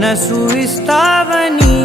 మనసు ఇస్తావని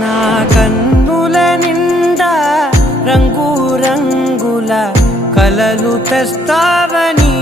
నా కన్నుల నిండా రంగు రంగుల కలలు తెస్తావని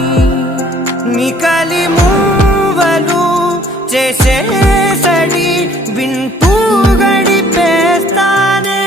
నికలి మూవలు చేసేసడి వింటూ గడిపేస్తానే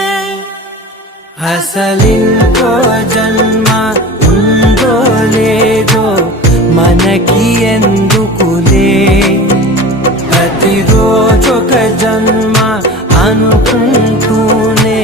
అసలింకో జన్మ ఉందో లేదో మనకి ఎందుకులే ప్రతిరోజొక జన్మ అనుకుంటూనే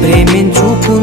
ప్రేమించుకుందామే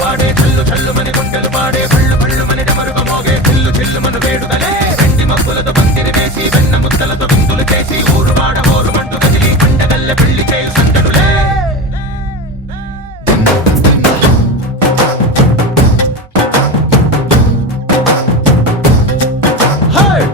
వాడే చల్లు చల్లు మని గుండెలు పాడే పళ్ళు పళ్ళు మని డమరుగ మోగే చిల్లు చిల్లు మన వేడుదలే వెండి మబ్బులతో పందిరి వేసి వెన్న ముద్దలతో విందులు చేసి ఊరు వాడ ఊరు మంటు కదిలి పండగల్లె పెళ్లి చేయు సందడులే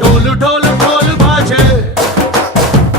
డోలు డోలు డోలు బాజే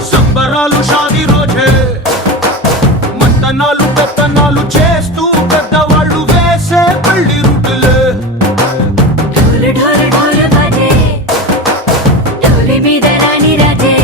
సంబరాలు షాదీ రోజే మంతనాలు పెత్తనాలు చేస్తూ పెద్దవాళ్ళు వేసే పెళ్లి రుట్టులే ఢోలు ఢోలు ఢోలు బాజే ఢోలి మీద రాణి రాజే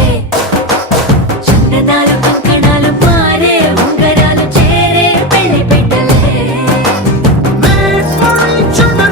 చందనాలు కంకణాలు మారే ఉంగరాలు చేరే పెళ్లి పెట్టలే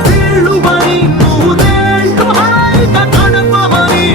వీళ్ళు మరి నూరేళ్ళు హాయిగా గడపమని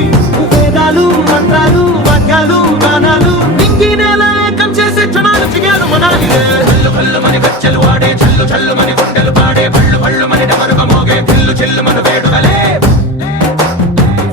వేదాలు మంత్రాలు వాక్యాలు గానాలు నింగినేల ఏకం చేసే క్షణాలు చిగారు మనాలి కళ్ళు కళ్ళు మని గచ్చెలు వాడే చల్లు చల్లు మని గుండెలు పాడే పళ్ళు పళ్ళు మని డమరుగ మోగే చిల్లు చిల్లు మన వేడుదలే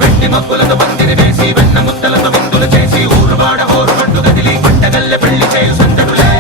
వెండి మబ్బులతో పందిరి వేసి వెన్న ముద్దలతో విందులు చేసి ఊరు వాడ ఊరు మంటు కదిలి పంటగల్లె పెళ్లి చేయు సందడులే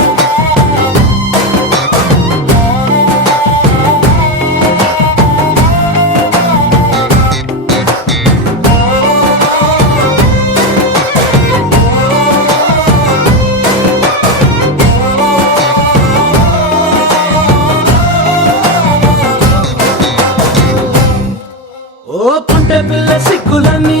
ఓ పుంటె పిల్ల సిక్కులన్నీ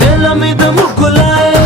నేల మీద ముగ్గులాయే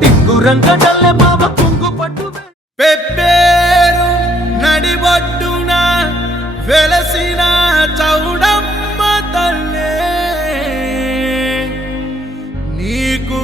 టింగు రంగడల్లె బాబ కుంగు పట్టు పెప్పేరు నడిబొడ్డున వెలసిన చౌడమ్మ తల్లే నీకు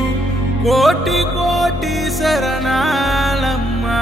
కోటి కోటి శరణాలమ్మా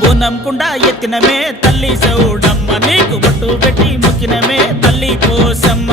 బోనం కుండా ఎత్తినమే తల్లి చౌడమ్మ నీకు బొట్టు పెట్టి మొక్కినమే తల్లి పోసమ్మ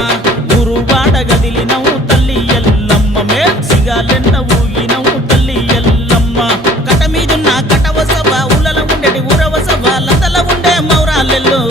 ఊరు వాడ గదిలినవు తల్లి ఎల్లమ్మ మేసిగాలెన్న ఊగినవు తల్లి ఎల్లమ్మ కట మీదున్న కటవసవ ఉలల ఉండేటి ఊరవసవ లందల ఉండే మౌరాలెల్లో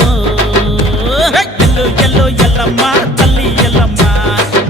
ఎల్లు ఎల్లు ఎల్లమ్మ తల్లి ఎల్లమ్మ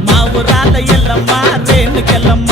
మా ఊరాల ఎల్లమ్మ రేణుకెల్లమ్మ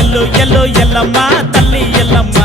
ఎల్లు ఎల్లు ఎల్లమ్మ తల్లి ఎల్లమ్మ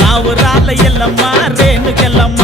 మా ఊరాల ఎల్లమ్మ రేణుకెల్లమ్మ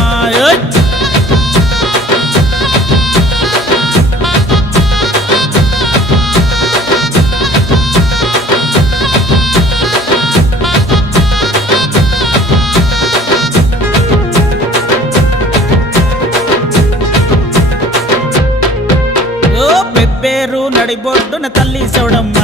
పెప్పేరు నడిబొడ్డున తల్లి చౌడమ్మ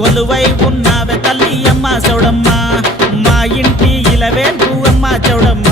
కొలువై ఉన్నావే తల్లి అమ్మ చౌడమ్మ మా ఇంటి ఇలవేంటు అమ్మ చౌడమ్మ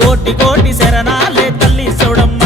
కోటి కోటి శరణాలే తల్లి చౌడమ్మ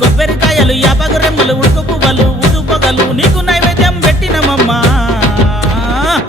కొబ్బరికాయలు యాపగు రెమ్మలు ఉడుకు పువ్వులు ఉదు పొగలు నీకు నైవేద్యం పెట్టినమమ్మా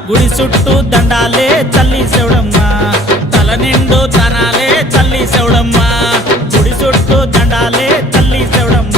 గుడి చుట్టూ దండాలే తల్లి చౌడమ్మ తల నిండు తనాలే తల్లి చౌడమ్మ గుడి చుట్టూ దండాలే తల్లి చౌడమ్మ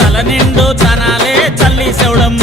తల నిండు తనాలే తల్లి చౌడమ్మ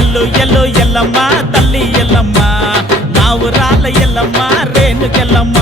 ఎల్లు ఎల్లు ఎల్లమ్మ తల్లి ఎల్లమ్మ మా ఊరాల ఎల్లమ్మ రేణుకెల్లమ్మ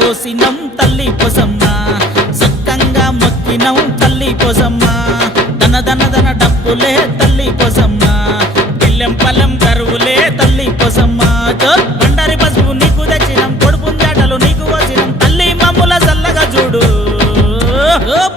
పోసినం తల్లి పోసమ్మ సక్కంగా మొక్కినం తల్లి పోసమ్మ దన దన దన డప్పులే తల్లి పోసమ్మ పిల్లెం పల్లెం కరువులే తల్లి పోసమ్మ బండారి పసుపు నీకు తెచ్చినం కొడుపుందాటలు నీకు వచ్చినం తల్లి మమ్ముల చల్లగా చూడు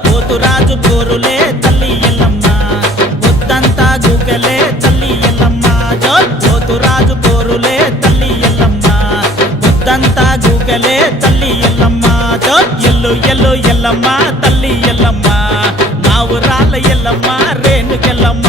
పోతురాజు పోరులే తల్లి ఎల్లమ్మ పొద్దంతా గూకెలే తల్లి ఎల్లమ్మ పోతురాజు పోరులే తల్లి ఎల్లమ్మ పొద్దంతా గూకెలే తల్లి ఎల్లమ్మ ఎల్లు ఎల్లు ఎల్లమ్మ తల్లి ఎల్లమ్మ మా ఊరాల ఎల్లమ్మ రేణుకెల్లమ్మ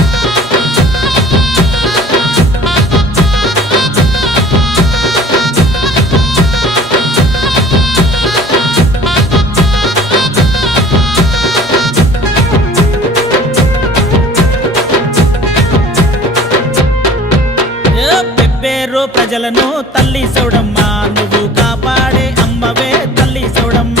పెబ్బేరు ప్రజలను తల్లి సౌడమ్మ నువ్వు కాపాడే అమ్మవే తల్లి సౌడమ్మ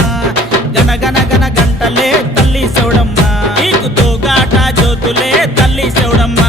గణ గణ గణ గంటలే తల్లి సౌడమ్మ నీకు తోగాట జ్యోతులే తల్లి సౌడమ్మ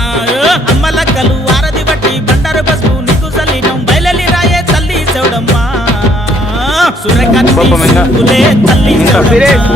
అమ్మలక్కలు ఆరది బట్టి బండారు పసుపు నీకు సల్లినం బయలలి రాయే తల్లి సౌడమ్మ సురకత్తి సూపులే తల్లి సౌడమ్మ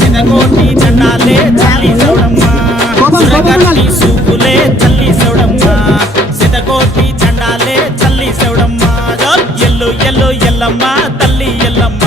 సినగోటి దండాలే తల్లి సౌడమ్మ సురకత్తి సూపులే తల్లి సౌడమ్మ సినగోటి దండాలే తల్లి సౌడమ్మ ఎల్లు ఎల్లు ఎల్లమ్మ తల్లి ఎల్లమ్మ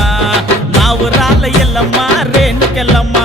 మా ఊరాల ఎల్లమ్మ రేణుకెల్లమ్మ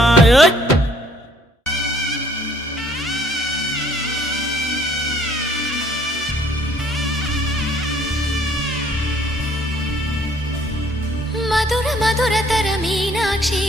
మధుర మధురతర మీనాక్షి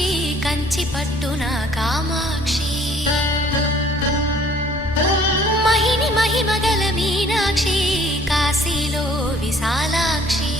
కంచి పట్టున కామాక్షి మహిని మహిమగల మీనాక్షి కాశీలో విశాలాక్షి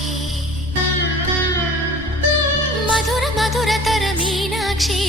మధుర మధురతర మీనాక్షి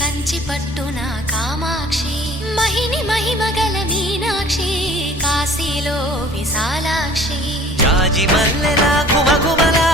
కంచి పట్టున కామాక్షి మహిని మహిమగల మీనాక్షి కాశీలో విశాలాక్షి జాజి మల్లెలా గుమగుమలా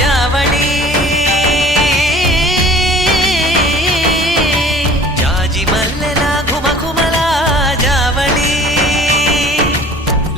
జావళి జాజి మల్లెలా గుమగుమలా జావళి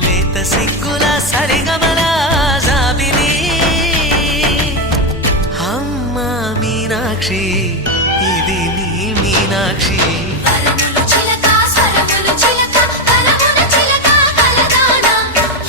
లేత సిగ్గుల సరిగమల జాబిలి అమ్మ మీనాక్షి ఇది నీ మీనాక్షి వరములు చిలక స్వరములు చిలక కలమున చిలక కలదానా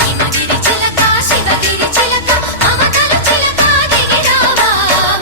హిమగిరి చిలక శివగిరి చిలక మమతలు చిలక దిగిరావా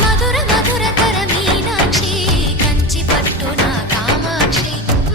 మధుర మధురతర మీనాక్షి కంచి పట్టున కామాక్షి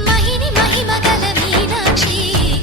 మహిని మహిమగల మీనాక్షి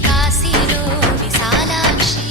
కాశీలో విశాలాక్షి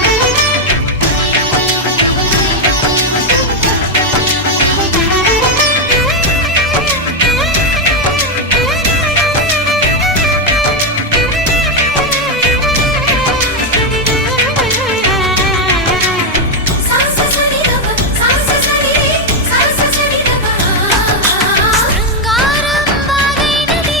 శృంగారం వాగైనది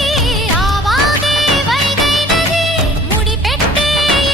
ఆవాగే వైగైనది ముడిపెట్టే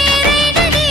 ఏరైనది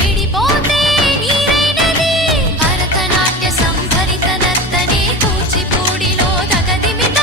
విడిపోతే నీరైనది భరతనాట్య సంభరిత నర్తనే కూచిపూడిలో దగదిమిత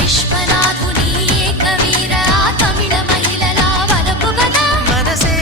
విశ్వనాథుని ఏకవీర తమిళ మహిళల వలపు కదా మనసే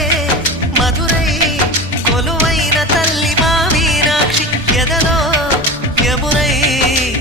మధురై కొలువైన తల్లి మా మీనాక్షి ఎదలో యమునై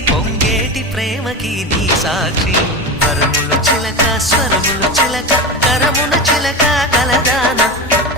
పొంగేటి ప్రేమకి నీ సాక్షి వరములు చిలక స్వరములు చిలక కరమున చిలక కలదాన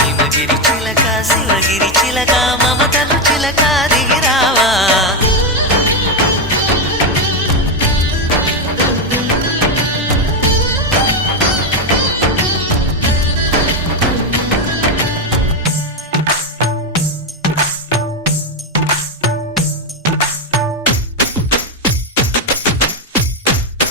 హిమగిరి చిలక శివగిరి చిలక మమతలు చిలక దిగిరావా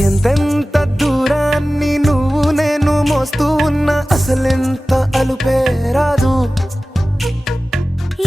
ఎంతెంత దూరాన్ని నువ్వు నేను మోస్తూ ఉన్నా అసలెంత అలుపే రాదు.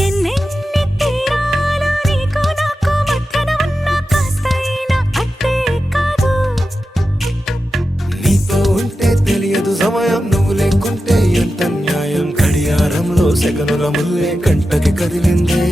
ఎన్నెన్ని తీరాలు నీకు నాకు మధ్యన ఉన్న కాస్తైనా అట్టే కాదు. నీతో ఉంటే తెలియదు సమయం, నువ్వు లేకుంటే ఎంత న్యాయం. గడియారంలో సెకనుల ముల్లే గంటకి కదిలిందే.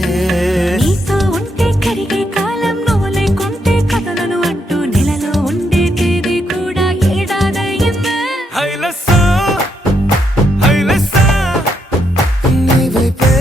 నీతో ఉంటే కరిగే కాలం, నువ్వు లేకుంటే కథలను అంటూ నెలలో ఉండే తేదీ కూడా ఏడాదయ్యిందే. హైలెస్సా హైలెస్సా నీ వైపే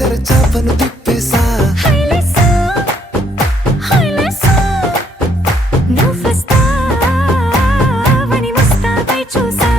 తెరచాపను తిప్పేసా. హైలెస్సా హైలెస్సా నువ్వొస్తావని ముస్తాబై చూసా.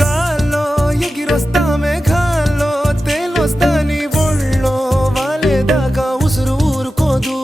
గాల్లో ఎగిరొస్తా మేఘాల్లో తేలొస్తా నీ ఒళ్ళో వాలేదాకా ఉసురు ఊరుకోదు.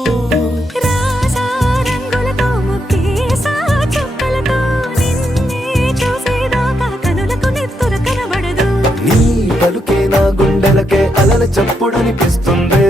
రాజా రంగులతో ముక్కేసా చుక్కలతో నిన్నే చూసేదాకా కనులకు నెత్తురు కనబడదు. నీ పలుకే నా గుండెలకే అలల చప్పుడనిపిస్తుంది.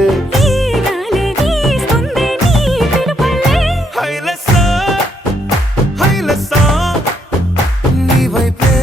ఈ గాలే వీస్తుంది నీ పిలుపులే. హైలెస్సా హైలెస్సా నీ వైపే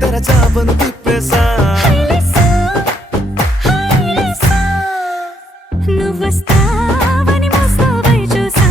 తెరచాపను తిప్పేసా. హైలెస్సా హైలెస్సా నువ్వొస్తావని ముస్తాబై చూసా.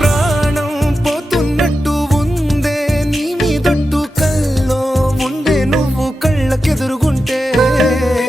ప్రాణం పోతున్నట్టు ఉందే నీ మీదొట్టు కల్లో ఉండే నువ్వు కళ్ళకెదురుగుంటే.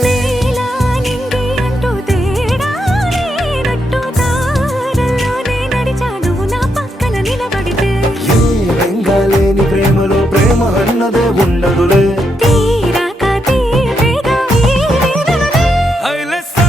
నేలా నింగి అంటూ తేడా లేనట్టు తారల్లోనే నడిచా నువ్వు నా పక్కన నిలబడితే. ఏ వెంగాలేని ప్రేమలో ప్రేమ అన్నదే ఉండదులే. తీరాక తీపేగా ఈ వేదనలే. హైలెస్సా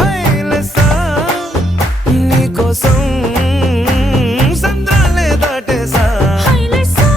హైలెస్సా నీకోసం సంద్రాలే దాటేసా. హైలెస్సా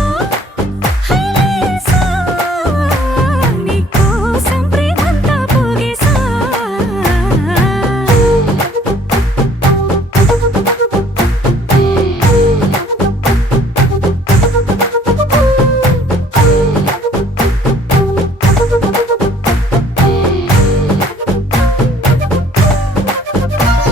హైలెస్సా నీకోసం ప్రేమంతా పోగేసా.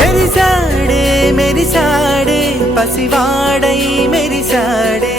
మెరిసాడే మెరిసాడే పసివాడై మెరిసాడే.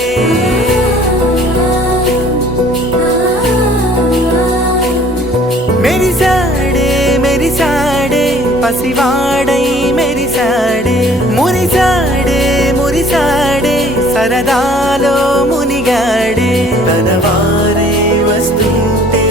మెరిసాడే మెరిసాడే పసివాడై మెరిసాడే. మురిసాడే మురిసాడే సరదాలో మునిగాడే. తన వారే వస్తుంటే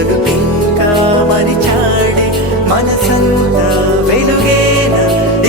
అదుపింకా మరిచాడే. మనసంతా వెలుగేన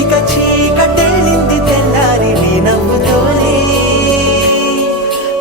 ఇక చీకటెళ్ళింది తెల్లారి నీ నవ్వుతోనే.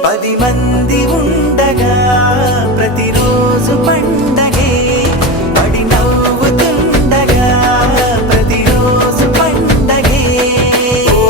10 మంది ఉండగా ప్రతిరోజు పండగే. పడి నవ్వుతుండగా ప్రతిరోజు పండగే. ఓ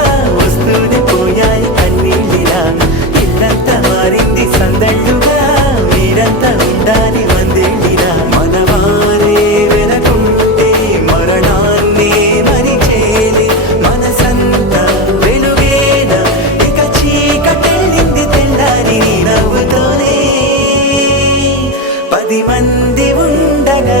10 మంది ఉండగా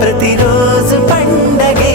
ప్రతిరోజు పండగే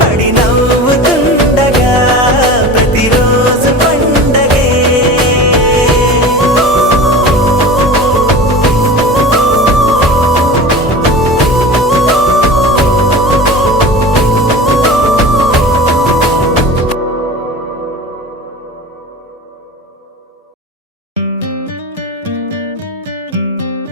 పడి నవ్వుతుండగా ప్రతిరోజు పండగే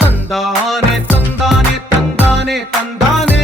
తందానే తందానే తందానే తందానే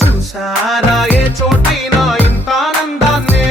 చూసారా ఏ చోటైనా ఇంత ఆనందాన్నే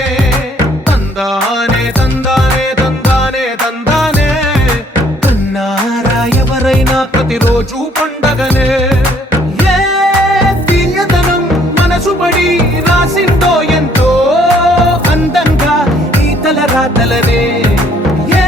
తందానే తందానే తందానే తందానే కన్నారా ఎవరైనా ప్రతిరోజు పండగనే ఏ తీయదనం మనసు పడి రాసిందో ఎంతో అందంగా ఈ తలరాతలనే ఏ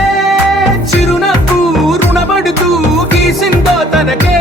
చిరునవ్వు రుణపడుతూ గీసిందో తనకే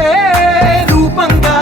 రూపంగా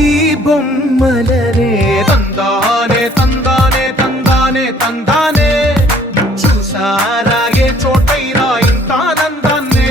ఈ బొమ్మలనే తందానే తందానే తందానే తందానే చూసారా ఏ చోటైనా ఇంత ఆనందాన్నే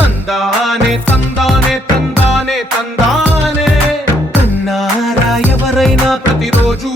తందానే తందానే తందానే తందానే కన్నారా ఎవరైనా ప్రతిరోజు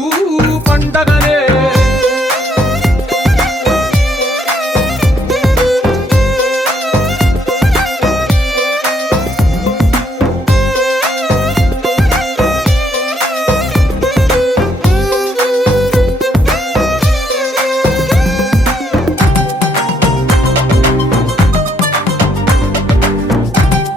పండగనే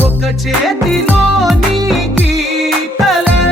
ఒక చేతిలో నీ గీతలే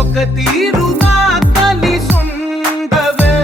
ఒక తీరుగా కలిసుండవే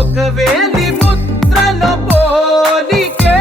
ఒక వేలి ముద్రల పోలికే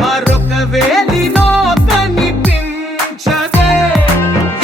మరొక వేలిలో కనిపించదే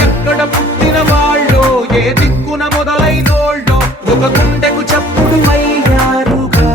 ఎక్కడ పుట్టిన వాళ్ళో ఏ దిక్కున మొదలైనోళ్ళో ఒక గుండెకు చప్పుడు అయ్యారుగా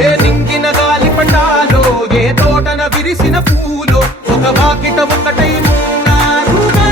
ఏ నింగిన గాలి పండాలో ఏ తోటన విరిసిన పూలో ఒక వాకిట ఒకటై ఉన్నారుగా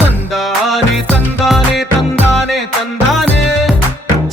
తందానే తందానే తందానే తందానే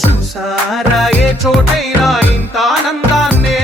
చూసారా ఏ చోటైనా ఇంత ఆనందాన్నే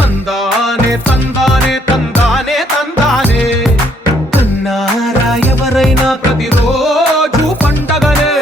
తందానే తందానే తందానే తందానే కన్నారా ఎవరైనా ప్రతిరోజు పండగనే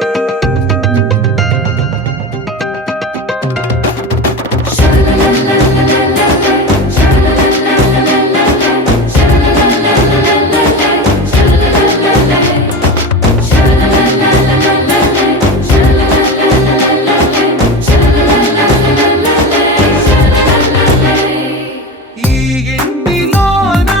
ఈ ఇంటిలో నా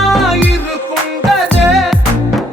ఇరుకుండదే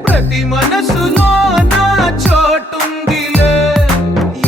ప్రతి మనసులో నా చోటుందిలే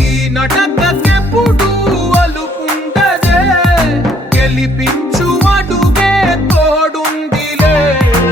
ఈ నటకెప్పుడు అలుపుండదే గెలిపించు అడుగే తోడుందిలే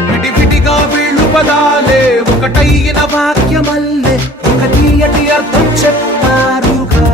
విడివిడిగా వీళ్ళు పదాలే ఒకటైన వాక్యమల్లే ఒక తీయటి అర్థం చెప్పారుగా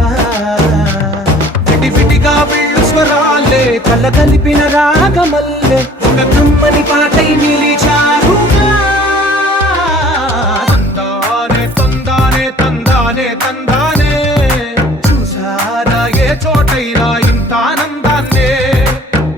విడివిడిగా వీళ్ళు స్వరాలే కల కలిపిన రాగమల్లే ఒక కమ్మని పాటై నిలిచారుగా తందానే తందానే తందానే తందానే చూసారా ఏ చోటైనా ఇంత ఆనందాన్నే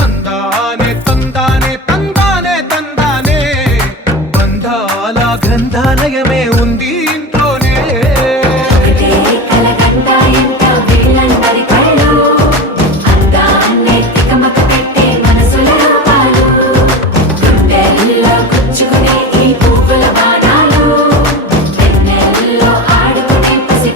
తందానే తందానే తందానే తందానే బంధాల గ్రంథాలయమే ఉంది ఇంట్లోనే ఒకటే కలకండ ఎంత వీళ్ళందరి కళ్ళు అందాన్నే తికమక పెట్టే మనసుల రూపాలు గుండెల్లో గుచ్చుకునే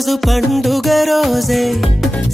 ప్రతిరోజు పండుగ రోజే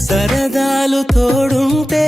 సరదాలు తోడుంటే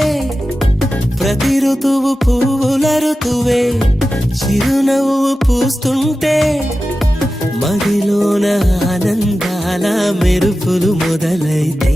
ప్రతి ఋతువు పువ్వుల ఋతువే చిరునవ్వు పూస్తుంటే మదిలోన ఆనందాల మెరుపులు మొదలైతే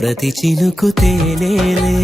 ప్రతి చినుకు తేనేలే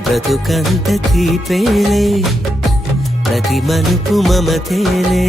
బ్రతుకంత తీపేలే ప్రతి మలుపు మమతేలే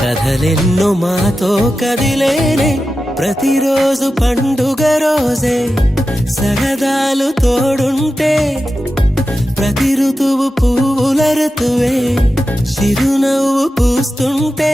కథలెన్నో మాతో కదిలేనే ప్రతిరోజు పండుగ రోజే సరదాలు తోడుంటే ప్రతి ఋతువు పువ్వుల ఋతువే చిరునవ్వు పూస్తుంటే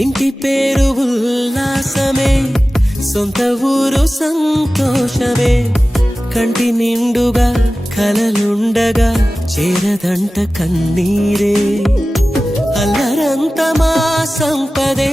ఇంటి పేరు ఉల్లాసమే సొంత ఊరు సంతోషమే కంటి నిండుగా కలలుండగా చేరదంట కన్నీరే అల్లరంత మా సంపదే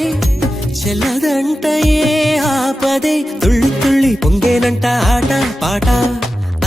చెల్లదంట ఏ ఆపదే తుళ్ళి తుళ్ళి పొంగేనంట ఆట పాట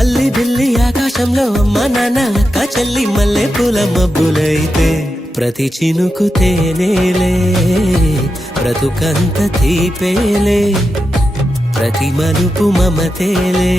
అల్లి బిల్లి ఆకాశంలో అమ్మ నాన్న అక్క చెల్లి మల్లె పూల మబ్బులైతే ప్రతి చినుకు తేనేలే బ్రతుకంత తీపేలే ప్రతి మలుపు మమతేలే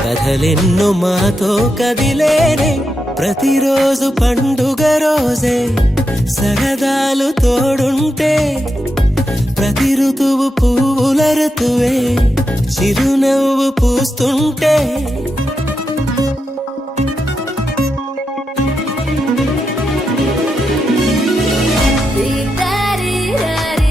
కథలెన్నో మాతో కదిలేనే ప్రతిరోజు పండుగ రోజే సరదాలు తోడుంటే ప్రతి ఋతువు పువ్వుల ఋతువే చిరునవ్వు పూస్తుంటే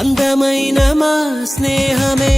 అందమైన మా స్నేహమే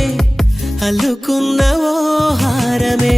అల్లుకున్న ఓ హారమే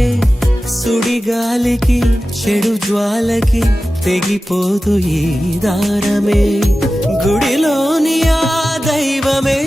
సుడిగాలికి చెడు జ్వాలకి తెగిపోదు ఈ దారమే గుడిలోని ఆ దైవమే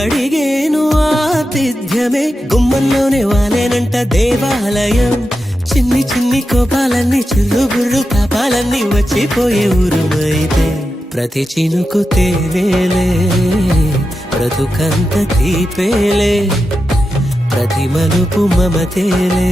అడిగేను ఆతిథ్యమే గుమ్మంలోనే వాలేనంట దేవాలయం చిన్ని చిన్ని కోపాలన్నీ చిల్లు బుర్రు తాపాలన్నీ వచ్చిపోయే ఊరుమైతే ప్రతి చినుకు తేనేలే బ్రతుకంత తీపేలే ప్రతి మలుపు మమతేలే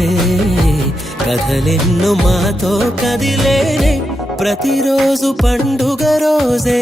కథలెన్నో మాతో కదిలేనే ప్రతిరోజు పండుగ రోజే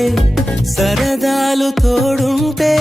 సరదాలు తోడుంటే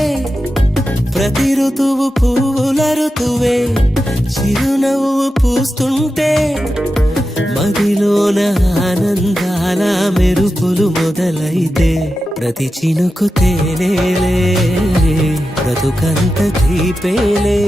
ప్రతి ఋతువు పువ్వుల ఋతువే చిరునవ్వు పూస్తుంటే మదిలోన ఆనందాల మెరుపులు మొదలైతే ప్రతి చినుకు తేనేలే బ్రతుకంత తీపేలే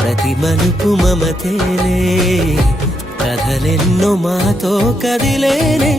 ప్రతి మలుపు మమతేలే కథలెన్నో మాతో కదిలేనే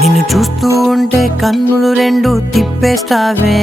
నిన్ను చూస్తూ ఉంటే కన్నులు రెండు తిప్పేస్తావే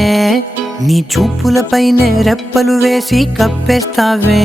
నీ చూపులపైనే రెప్పలు వేసి కప్పేస్తావే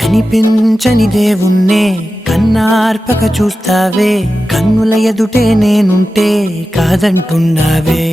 కనిపించని దేవుణ్ణే కన్నార్పక చూస్తావే కన్నుల ఎదుటే నేనుంటే కాదంటున్నావే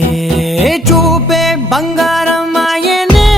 చూపే బంగారం ఆయనే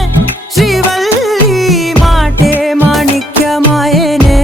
శ్రీవల్లి మాటే మాణిక్యమాయనే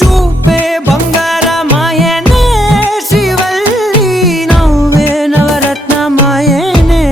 చూపే బంగారమాయనే శ్రీవల్లి నవ్వే నవరత్నమాయనే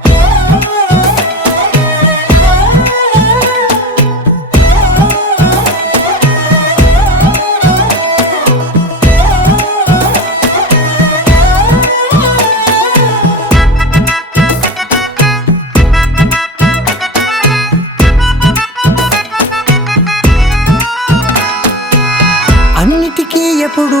అన్నిటికీ ఎప్పుడూ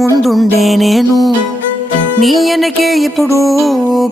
ముందుండే నేను నీ వెనకే ఎప్పుడు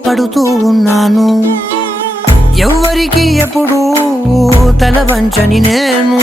పడుతూ ఉన్నాను, ఎవ్వరికి ఎప్పుడు తల వంచని నేను,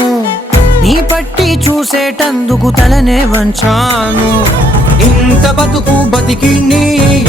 నీ పట్టి చూసేటందుకు తలనే వంచాను. ఇంత బతుకు బతికి నీ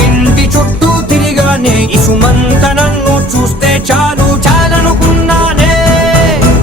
ఇంటి చుట్టూ తిరిగానే, ఇసుమంత నన్ను చూస్తే చాలు చాలనుకున్నానే.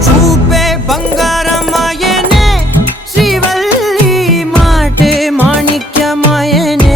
చూపే బంగారమాయనే శ్రీవల్లి, మాటే మాణిక్యమాయనే.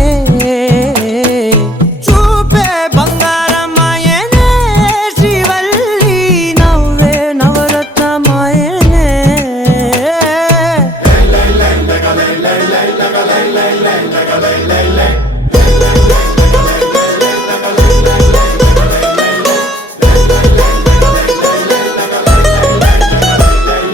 చూపే బంగారమాయనే శ్రీవల్లి, నవ్వే నవరత్నమాయనే.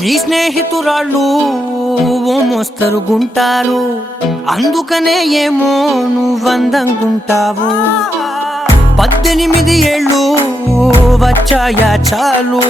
నీ స్నేహితురాళ్ళు ఓ మోస్తరుగుంటారు, అందుకనే ఏమో నువ్వందంగుంటావు. 18 ఏళ్ళు వచ్చాయా చాలు,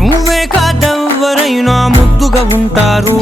నువ్వే కాదెవ్వరైనా ముద్దుగా ఉంటారు.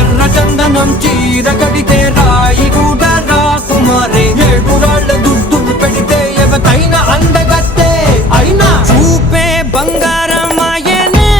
ఎర్ర చందనం చీర కడితే రాయి కూడా రాకుమారే, 7 రాళ్ళ దుద్దులు పెడితే ఎవతైనా అందగత్తే. అయినా చూపే బంగారమాయనే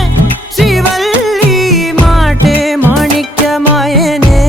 శ్రీవల్లి, మాటే మాణిక్యమాయనే.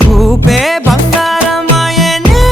చూపే బంగారమాయనే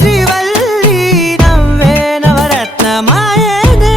శ్రీవల్లి, నవ్వే నవరత్నమాయనే.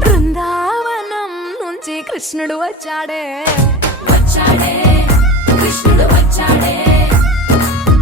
బృందావనం నుంచి కృష్ణుడు వచ్చాడే, కృష్ణుడు వచ్చాడే.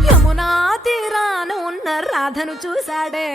యమునా తీరాన ఉన్న రాధను చూశాడే,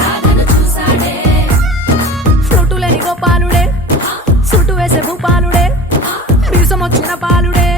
రాధను చూశాడే. ఫ్రూటులని గోపాలుడే, సుటు వేసే భూపాలుడే, మీసమొచ్చిన పాలుడే,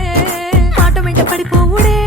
మాట వెంట పడిపోవుడే.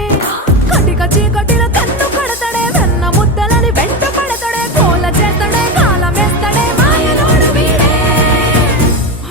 కటిక చీకటిలో కన్ను కడతాడే, వెన్న ముద్దలని వెంట పడతాడే, కోల చేస్తాడే, కాలమేస్తాడే, మాయలోడు వీడే.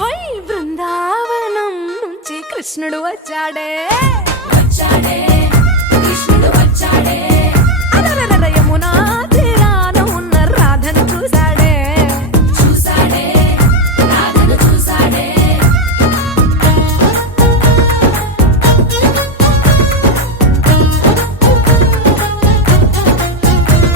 హై బృందావనం నుంచి కృష్ణుడు వచ్చాడే, కృష్ణుడు వచ్చాడే. అలరల యమునా తీరాన ఉన్న రాధను చూశాడే, రాధను చూశాడే.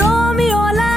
రోమియోలా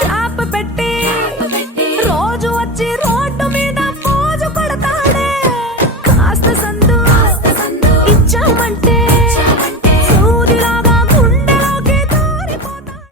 క్యాప్ పెట్టి రోజు వచ్చి రోడ్డు మీద పోజు కొడతాడే. కాస్త సందు ఇచ్చామంటే